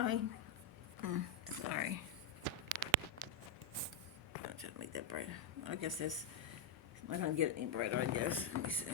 Hi. Sorry. I'll try to make that brighter. I guess this it's not gonna get any brighter. I guess. Let me see.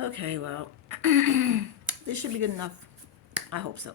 Okay. Well, this should be good enough. I hope so.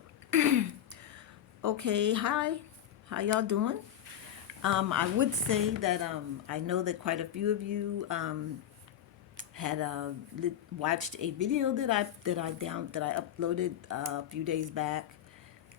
Okay. Hi. How y'all doing? I would say that I know that quite a few of you had watched a video that I uploaded a few days back.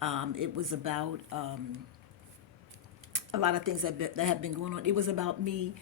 It was about a lot of things that have been going on. It was about me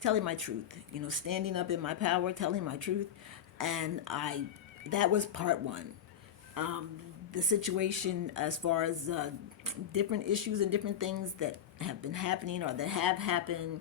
telling my truth, standing up in my power, telling my truth, and that was part one. The situation as far as different issues and different things that have been happening or that have happened.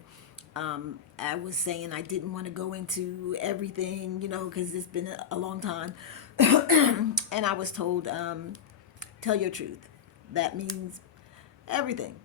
I was saying I didn't want to go into everything, because it's been a long time. And I was told, tell your truth. That means everything.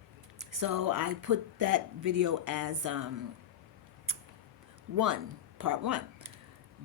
So I put that video as part one.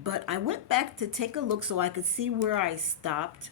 But I went back to take a look so I could see where I stopped,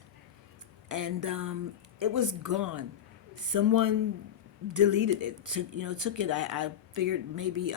and it was gone. Someone deleted it. Took it. I figured maybe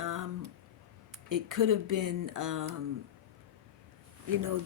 it could have been you know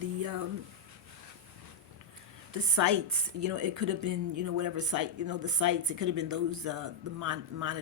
the sites. It could have been whatever site. The sites. It could have been those the blah, blah,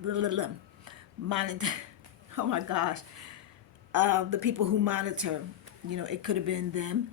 blah, monitor. Oh my gosh, the people who monitor. It could have been them.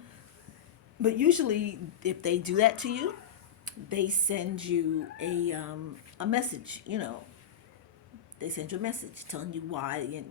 But usually, if they do that to you, they send you a message. They send you a message telling you why, and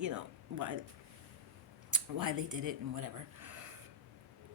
why they did it and whatever.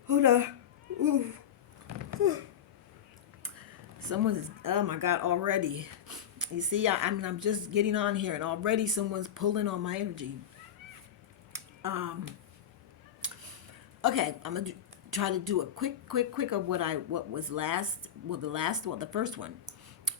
Hold on. Ooh. Someone is, oh my God, already. You see, I mean, I'm just getting on here, and already someone's pulling on my energy. Okay, I'm gonna try to do a quick of what was last. Well, the last one, the first one.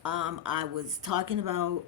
I was talking about,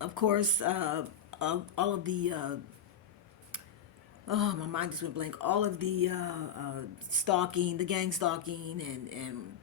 of course, all of the. Oh, my mind just went blank. All of the stalking, the gang stalking, and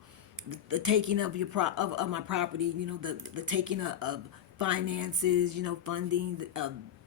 the taking of of my property. The taking of finances. Funding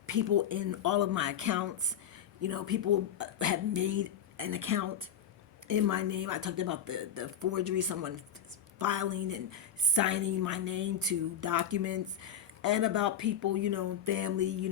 people in all of my accounts. People have made an account in my name. I talked about the forgery, someone filing and signing my name to documents, and about people, family,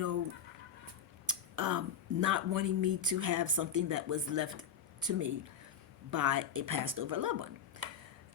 not wanting me to have something that was left to me by a passed over loved one.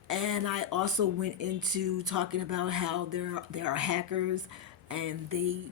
And I also went into talking about how there are hackers, and they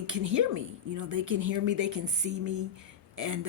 can hear me. They can hear me, they can see me, and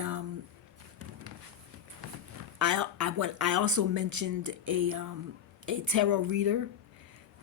I also mentioned a tarot reader,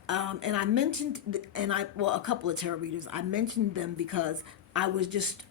and I mentioned a couple of tarot readers. I mentioned them because I was just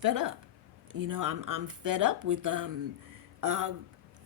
fed up. I'm fed up with uh,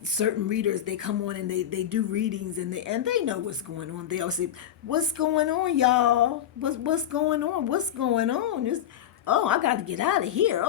certain readers. They come on and they do readings, and they know what's going on. They always say, "What's going on, y'all? What's going on? What's going on?" Oh, I got to get out of here.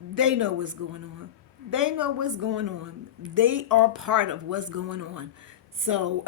They know what's going on. They know what's going on. They are part of what's going on. So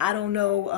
I don't know.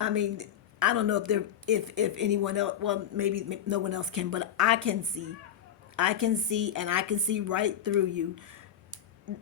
I mean, I don't know if anyone else. Well, maybe no one else can, but I can see. I can see, and I can see right through you.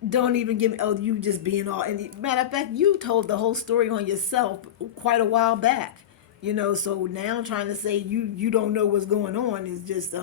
Don't even give me. Oh, you just being all. And matter of fact, you told the whole story on yourself quite a while back. So now trying to say you don't know what's going on is just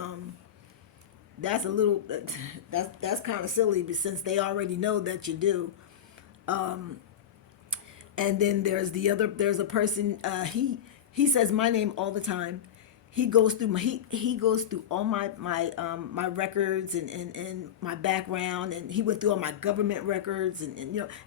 that's a little that's kind of silly, but since they already know that you do. And then there's a person, he says my name all the time. He goes through all my records, and my background, and he went through all my government records, and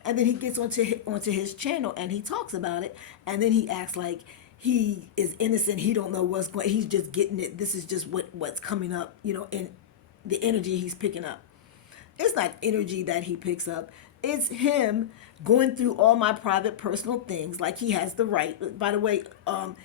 then he gets onto his channel, and he talks about it, and then he acts like he is innocent. He don't know what's going. He's just getting it. This is just what's coming up, in the energy he's picking up. It's not energy that he picks up. It's him going through all my private personal things, like he has the right. By the way,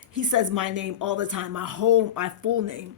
he says my name all the time, my full name.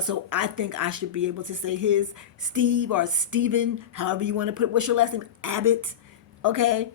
So I think I should be able to say his, Steve or Steven, however you want to put it. What's your last name? Abbott. Okay.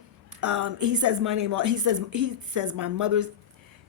He says my name. He says my mother's.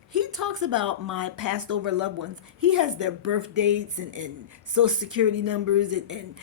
He talks about my passed over loved ones. He has their birth dates and social security numbers, and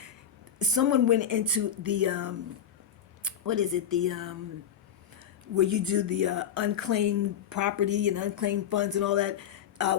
someone went into the what is it, the where you do the unclaimed property and unclaimed funds and all that,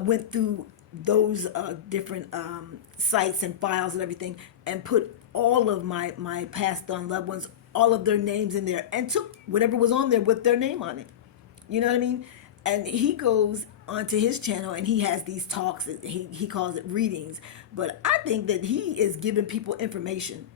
went through those different sites and files and everything, and put all of my passed on loved ones, all of their names in there, and took whatever was on there with their name on it. You know what I mean? And he goes onto his channel and he has these talks. He calls it readings, but I think that he is giving people information.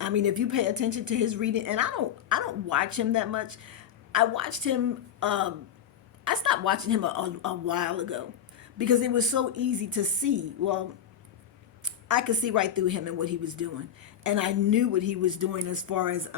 I mean, if you pay attention to his reading, and I don't watch him that much. I watched him. I stopped watching him a while ago because it was so easy to see. Well, I could see right through him and what he was doing, and I knew what he was doing as far as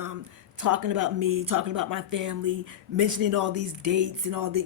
talking about me, talking about my family, mentioning all these dates and all the,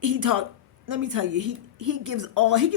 he talked. Let me tell you, he gives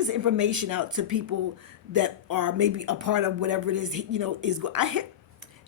information out to people that are maybe a part of whatever it is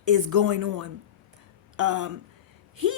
is going on. He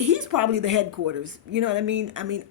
he's probably the headquarters. You know what I mean? I mean,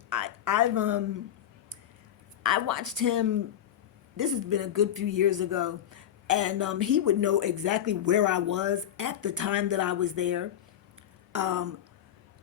I watched him. This has been a good few years ago, and he would know exactly where I was at the time that I was there.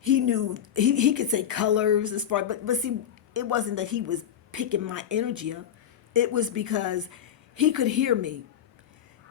He knew he could say colors as far, but see, it wasn't that he was picking my energy up. It was because he could hear me.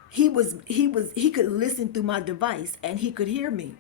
He could listen through my device and he could hear me.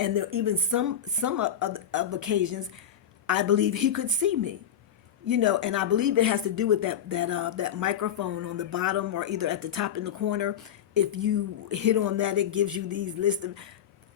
And there even some of occasions, I believe he could see me. And I believe it has to do with that microphone on the bottom or either at the top in the corner. If you hit on that, it gives you these list of.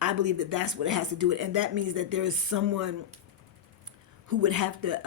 I believe that that's what it has to do with, and that means that there is someone who would have to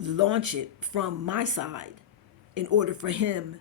launch it from my side in order for him,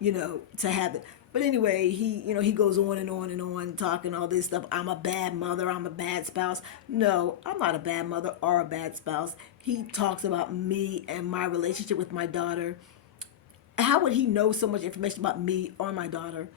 to have it. But anyway, he goes on and on and on talking all this stuff. I'm a bad mother. I'm a bad spouse. No, I'm not a bad mother or a bad spouse. He talks about me and my relationship with my daughter. How would he know so much information about me or my daughter?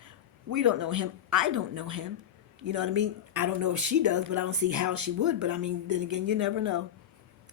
We don't know him. I don't know him. You know what I mean? I don't know if she does, but I don't see how she would. But I mean, then again, you never know.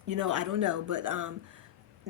I don't know. But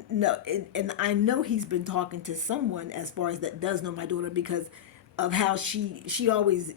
no, and I know he's been talking to someone as far as that does know my daughter because of how she always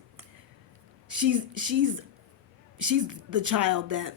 she's the child that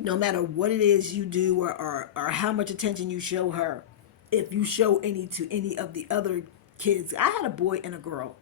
no matter what it is you do or how much attention you show her, if you show any to any of the other kids. I had a boy and a girl,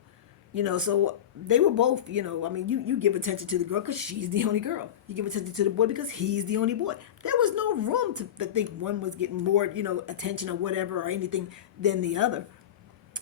so they were both, I mean, you give attention to the girl because she's the only girl. You give attention to the boy because he's the only boy. There was no room to think one was getting more, attention or whatever or anything than the other.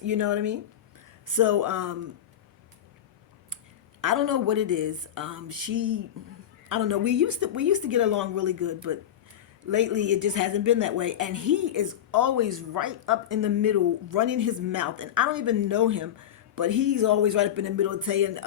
You know what I mean? So, I don't know what it is. I don't know. We used to get along really good, but lately it just hasn't been that way. And he is always right up in the middle, running his mouth. And I don't even know him, but he's always right up in the middle, telling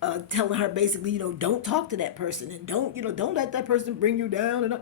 her basically, don't talk to that person and don't let that person bring you down. And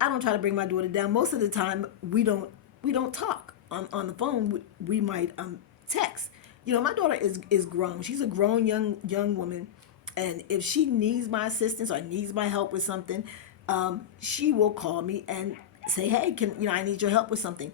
I don't try to bring my daughter down. Most of the time, we don't talk on the phone. We might text. My daughter is grown. She's a grown young woman, and if she needs my assistance or needs my help with something, she will call me and say, "Hey, I need your help with something."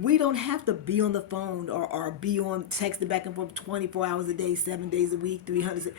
We don't have to be on the phone or be on texting back and forth 24 hours a day, 7 days a week, 300.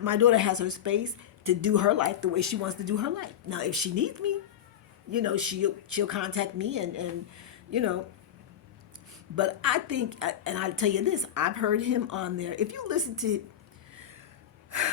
My daughter has her space to do her life the way she wants to do her life. Now, if she needs me, she'll contact me and. But I think, and I'll tell you this, I've heard him on there. If you listen to,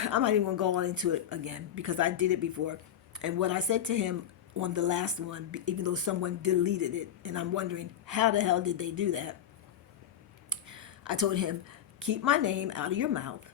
I'm not even going to go on into it again because I did it before. And what I said to him on the last one, even though someone deleted it, and I'm wondering how the hell did they do that? I told him, keep my name out of your mouth.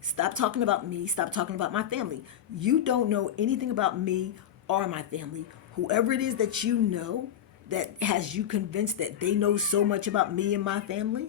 Stop talking about me. Stop talking about my family. You don't know anything about me or my family. Whoever it is that you know that has you convinced that they know so much about me and my family,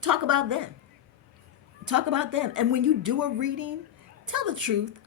talk about them. Talk about them. And when you do a reading, tell the truth.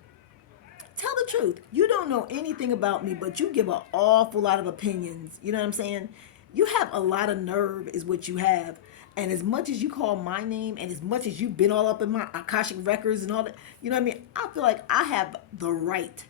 Tell the truth. You don't know anything about me, but you give an awful lot of opinions. You know what I'm saying? You have a lot of nerve, is what you have. And as much as you call my name, and as much as you've been all up in my Akashic records and all that, you know what I mean? I feel like I have the right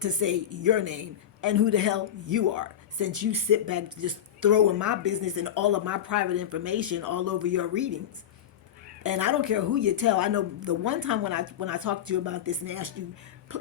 to say your name and who the hell you are, since you sit back just throwing my business and all of my private information all over your readings. And I don't care who you tell. I know the one time when I talked to you about this and asked you,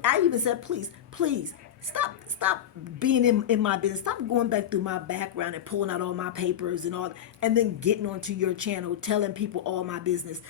I even said, please stop being in my business. Stop going back through my background and pulling out all my papers and all, and then getting onto your channel telling people all my business.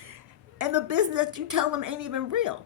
And the business that you tell them ain't even real.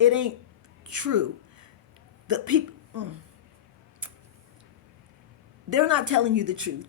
It ain't true. The people, they're not telling you the truth.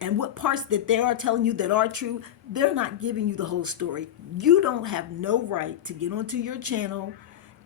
And what parts that they are telling you that are true, they're not giving you the whole story. You don't have no right to get onto your channel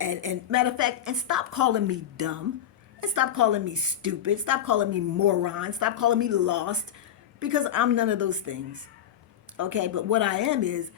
and matter of fact, and stop calling me dumb, and stop calling me stupid, stop calling me moron, stop calling me lost, because I'm none of those things. Okay, but what I am is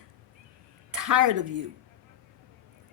tired of you.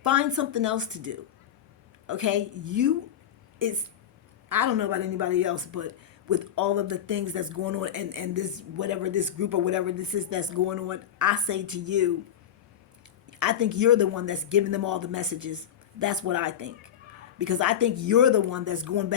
Find something else to do. Okay, it's, I don't know about anybody else, but with all of the things that's going on and this, whatever this group or whatever this is that's going on, I say to you, I think you're the one that's giving them all the messages. That's what I think. Because I think you're the one that's going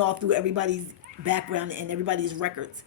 all through everybody's background and everybody's records.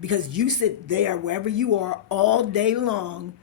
Because you sit there wherever you are all day long,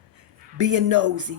being nosy,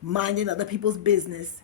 minding other people's business,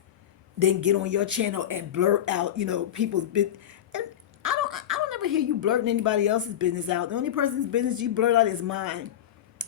then get on your channel and blurt out, people's business. And I don't ever hear you blurting anybody else's business out. The only person's business you blurt out is mine.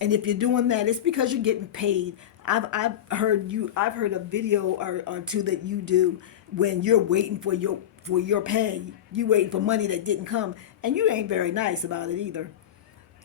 And if you're doing that, it's because you're getting paid. I've heard a video or two that you do when you're waiting for your pay. You waiting for money that didn't come, and you ain't very nice about it either.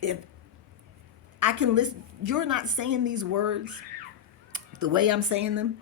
If I can listen, you're not saying these words the way I'm saying them,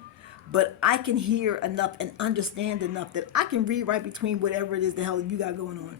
but I can hear enough and understand enough that I can read right between whatever it is the hell you got going on.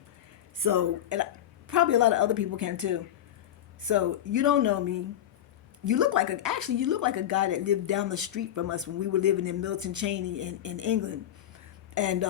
So, and probably a lot of other people can too. So you don't know me. You look like a guy that lived down the street from us when we were living in Milton Cheney in England, and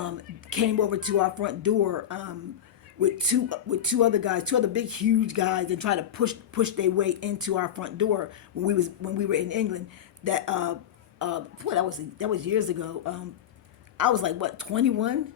came over to our front door with two other guys, two other big huge guys, and tried to push their way into our front door when we were in England. That that was years ago. I was like, what, 21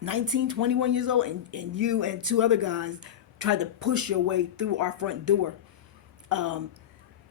years old, and you and two other guys tried to push your way through our front door.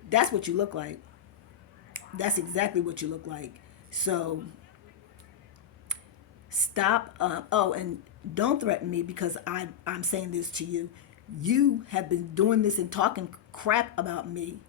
That's what you look like. That's exactly what you look like. So stop. And don't threaten me, because I'm saying this to you. You have been doing this and talking crap about me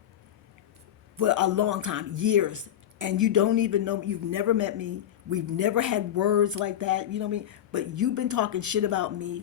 for a long time, years, and you don't even know. You've never met me. We've never had words like that. You know what I mean? But you've been talking shit about me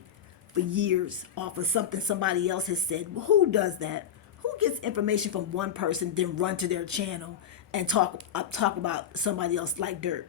for years off of something somebody else has said. Well, who does that? Who gets information from one person, then run to their channel and talk about somebody else like dirt?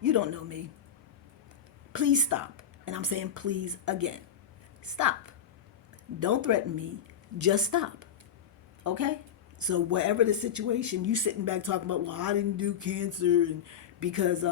You don't know me. Please stop. And I'm saying please again. Stop. Don't threaten me. Just stop. Okay? So whatever the situation, you sitting back talking about, well, I didn't do cancer and because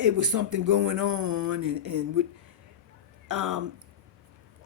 it was something going on and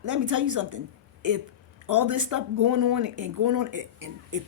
let me tell you something. If all this stuff going on and if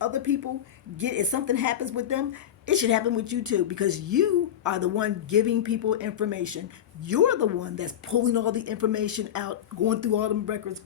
other people if something happens with them, it should happen with you too, because you are the one giving people information. You're the one that's pulling all the information out, going through all them records,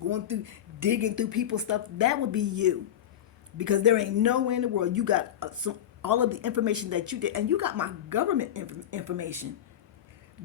digging through people's stuff. That would be you, because there ain't no way in the world you got all of the information that you did, and you got my government information.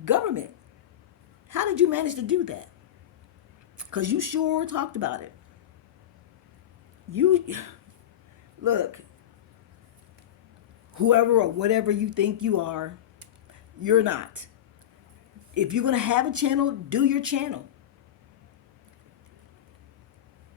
Government. How did you manage to do that? Because you sure talked about it. Look, whoever or whatever you think you are, you're not. If you're going to have a channel, do your channel.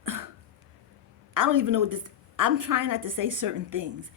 I don't even know what this, I'm trying not to say certain things.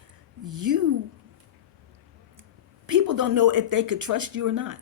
People don't know if they could trust you or not.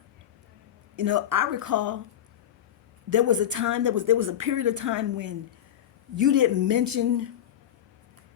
I recall there was a period of time when you didn't mention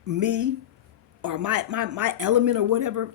me or my element or whatever.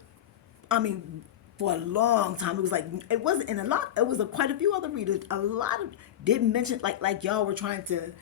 I mean, for a long time. It was like it wasn't in a lot. It was quite a few other readers. A lot of didn't mention like y'all were trying to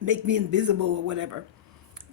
make me invisible or whatever.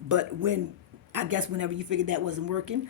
But when I guess whenever you figured that wasn't working,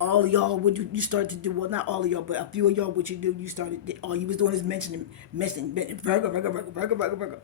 all of y'all would you started to do well, not all of y'all, but a few of y'all, what you do, you started, all you was doing is mentioning Virgo, Virgo, Virgo, Virgo, Virgo, Virgo.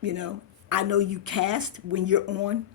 You know, I know you cast when you're on,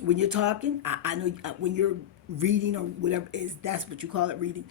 when you're talking. I know when you're reading or whatever is, that's what you call it, reading.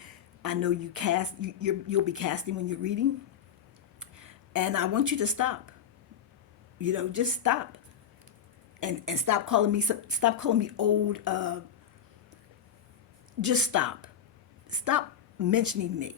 I know you cast, you'll be casting when you're reading. And I want you to stop. You know, just stop. And stop calling me old. Just stop. Stop mentioning me.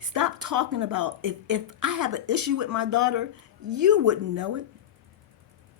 Stop talking about, if I have an issue with my daughter, you wouldn't know it.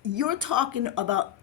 You're talking about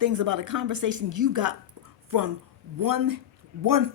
things, about a conversation you got from one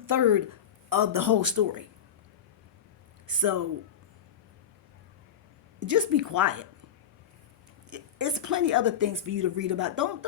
third of the whole story. So just be quiet. It's plenty other things for you to read about. Don't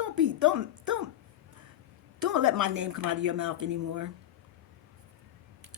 let my name come out of your mouth anymore.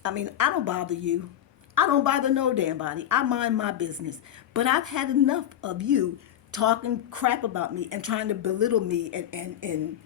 I mean, I don't bother you. I don't bother no damn body. I mind my business. But I've had enough of you talking crap about me and trying to belittle me and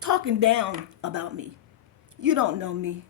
talking down about me. You don't know me.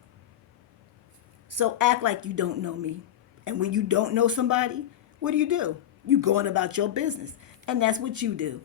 So act like you don't know me. And when you don't know somebody, what do? You going about your business. And that's what you do.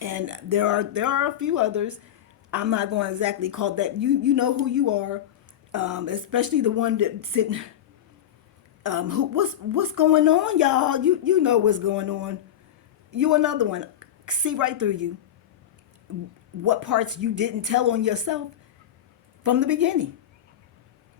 And there are a few others. I'm not going to exactly call that. You know who you are, especially the one that sitting. What's going on, y'all? You know what's going on. You another one. See right through you. What parts you didn't tell on yourself from the beginning.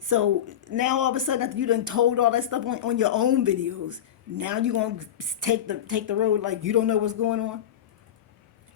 So now all of a sudden, after you done told all that stuff on your own videos, now you gonna take the road like you don't know what's going on.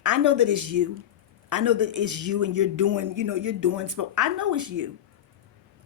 I know that it's you. I know that it's you, and you're doing, you're doing. So I know it's you.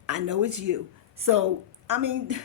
I know it's you. So I mean,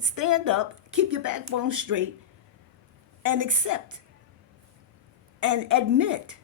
stand up, keep your backbone straight, and accept and admit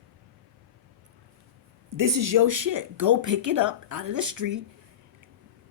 this is your shit. Go pick it up out of the street,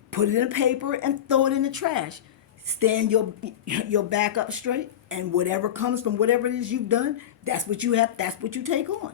put it in a paper, and throw it in the trash. Stand your back up straight, and whatever comes from whatever it is you've done, that's what you have. That's what you take on.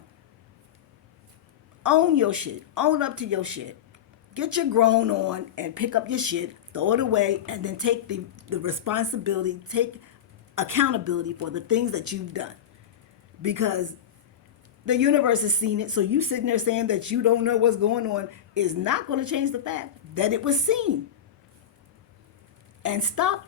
Own your shit. Own up to your shit. Get your grown on and pick up your shit, throw it away, and then take the responsibility, take accountability for the things that you've done. Because the universe has seen it, so you sitting there saying that you don't know what's going on is not going to change the fact that it was seen. And stop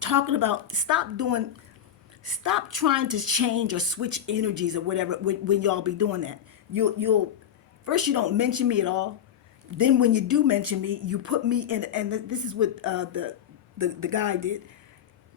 trying to change or switch energies or whatever when y'all be doing that. You'll first, you don't mention me at all. Then when you do mention me, you put me in, and this is what the guy did.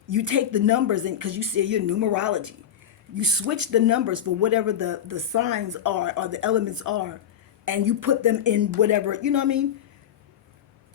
You take the numbers in, because you say you're numerology. You switch the numbers for whatever the signs are or the elements are, and you put them in whatever, you know what I mean?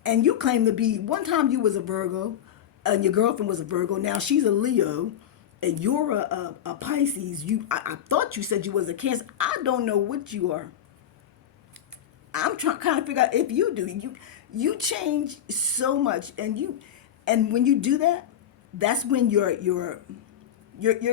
And you claim to be, one time you was a Virgo, and your girlfriend was a Virgo. Now she's a Leo, and you're a Pisces. I thought you said you was a Cancer. I don't know what you are. I'm trying to figure out if you do. You change so much, and when you do that, that's when you're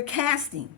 casting.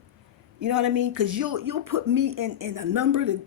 You know what I mean? Because you'll put me in a number that,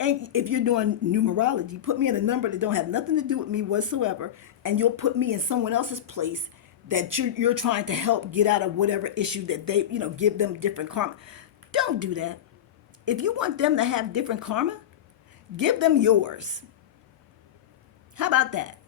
and if you're doing numerology, put me in a number that don't have nothing to do with me whatsoever, and you'll put me in someone else's place that you're trying to help get out of whatever issue that they, give them different karma. Don't do that. If you want them to have different karma, give them yours. How about that?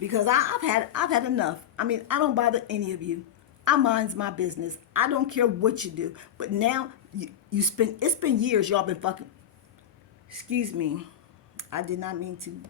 Because I've had enough. I mean, I don't bother any of you. I mind's my business. I don't care what you do. But now it's been years y'all been fucking. Excuse me. I did not mean to.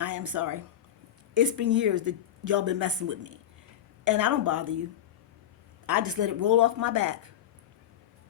I am sorry. It's been years that y'all been messing with me. And I don't bother you. I just let it roll off my back.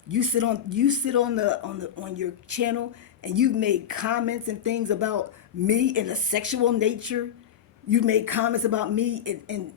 You sit on your channel, and you've made comments and things about me in a sexual nature. You've made comments about me, and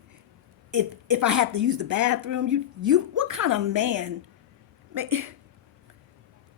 if I have to use the bathroom, you what kind of man?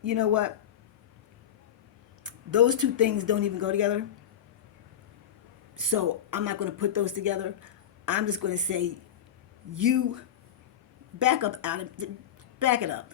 You know what? Those two things don't even go together. So I'm not going to put those together. I'm just going to say, you back it up.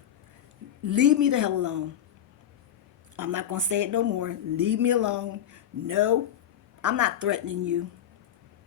Leave me the hell alone. I'm not going to say it no more. Leave me alone. No, I'm not threatening you.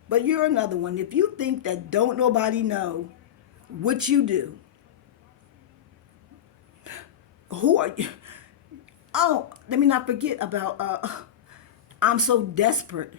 But you're another one. If you think that don't nobody know what you do, who are you? Oh, let me not forget about, I'm so desperate.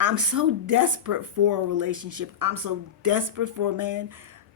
I'm so desperate for a relationship. I'm so desperate for a man.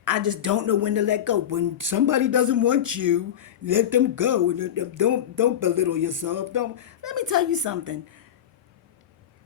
I just don't know when to let go. When somebody doesn't want you, let them go. Don't belittle yourself. Don't. Let me tell you something.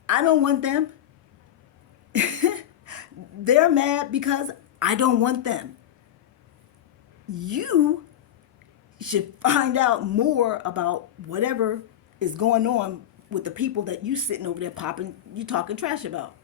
I don't want them. They're mad because I don't want them. You should find out more about whatever is going on with the people that you sitting over there popping, you talking trash about.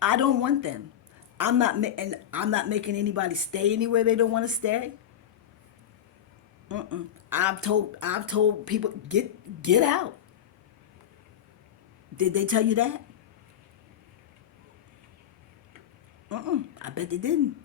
I don't want them. And I'm not making anybody stay anywhere they don't want to stay. I've told people get out. Did they tell you that? I bet they didn't.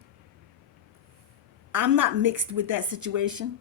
I'm not mixed with that situation.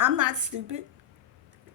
I'm not stupid.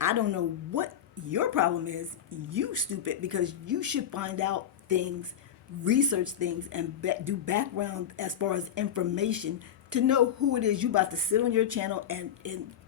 I don't know what your problem is. You stupid because you should find out things, research things, and do background as far as information to know who it is you about to sit on your channel and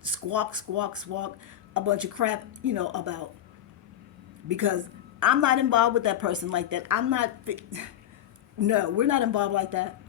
squawk a bunch of crap, about. Because I'm not involved with that person like that. I'm not. No, we're not involved like that.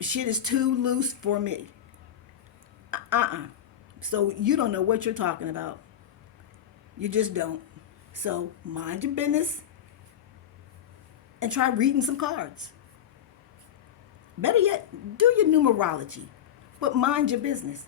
Shit is too loose for me. So you don't know what you're talking about. You just don't. So mind your business and try reading some cards. Better yet, do your numerology, but mind your business.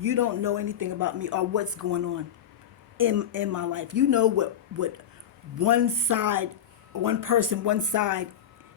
You don't know anything about me or what's going on in my life. You know what one side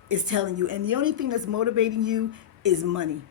is telling you, and the only thing that's motivating you is money.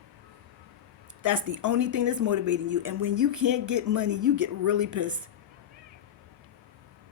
That's the only thing that's motivating you. And when you can't get money, you get really pissed.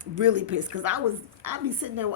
Really pissed. Because I'd be sitting there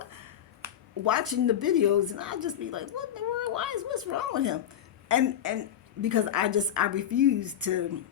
watching the videos and I'd just be like, what in the world? What's wrong with him? And because I refused to,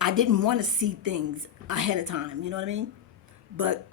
I didn't want to see things ahead of time. You know what I mean? But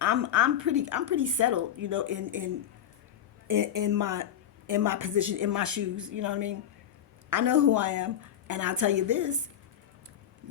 I'm pretty settled, in my position, in my shoes. You know what I mean? I know who I am, and I'll tell you this: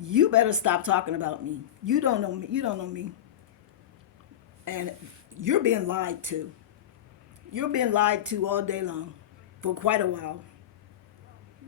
you better stop talking about me. You don't know me. You don't know me, and you're being lied to. You're being lied to all day long, for quite a while.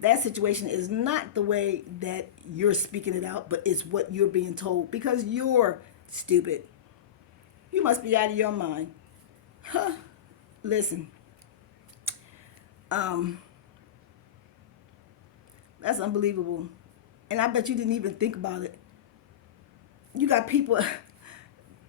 That situation is not the way that you're speaking it out, but it's what you're being told because you're stupid. You must be out of your mind. Huh? Listen. That's unbelievable. And I bet you didn't even think about it. You got people,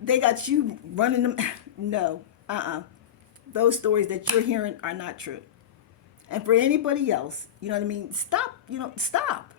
they got you running them. No, those stories that you're hearing are not true. And for anybody else, you know what I mean? Stop, stop.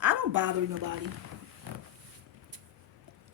I don't bother nobody.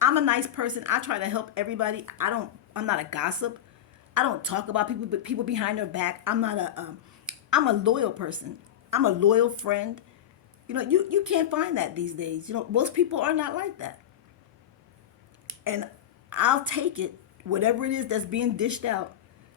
I'm a nice person. I try to help everybody. I'm not a gossip. I don't talk about people behind their back. I'm a loyal person. I'm a loyal friend. You can't find that these days. Most people are not like that. And I'll take it, whatever it is that's being dished out,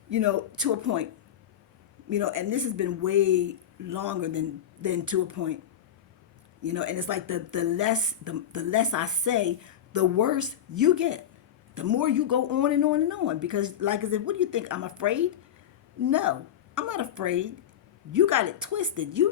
to a point. And this has been way longer than to a point. And it's like the less I say, the worse you get. The more you go on and on and on. Because like I said, what do you think? I'm afraid? No, I'm not afraid. You got it twisted. You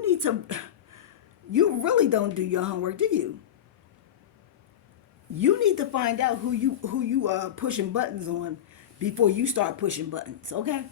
really don't do your homework, do you? You need to find out who you are pushing buttons on before you start pushing buttons, okay?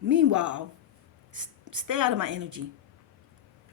Meanwhile, stay out of my energy.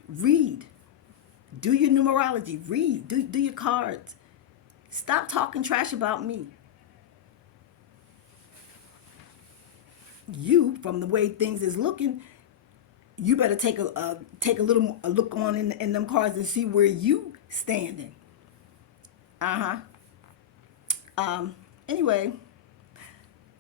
Read. Do your numerology. Read. Do your cards. Stop talking trash about me. You, from the way things is looking, you better take a look on in them cards and see where you standing. Uh-huh. Anyway,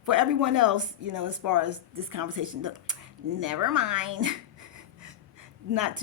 for everyone else, as far as this conversation, never mind. Not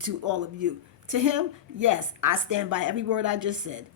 to all of you. To him, yes, I stand by every word I just said.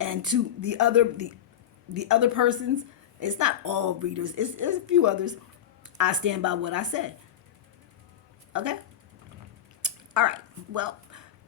And to the other persons, it's not all readers. It's a few others. I stand by what I said. Okay. All right. Well,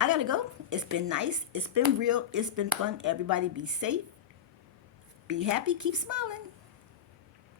I gotta go. It's been nice. It's been real. It's been fun. Everybody be safe. Be happy. Keep smiling.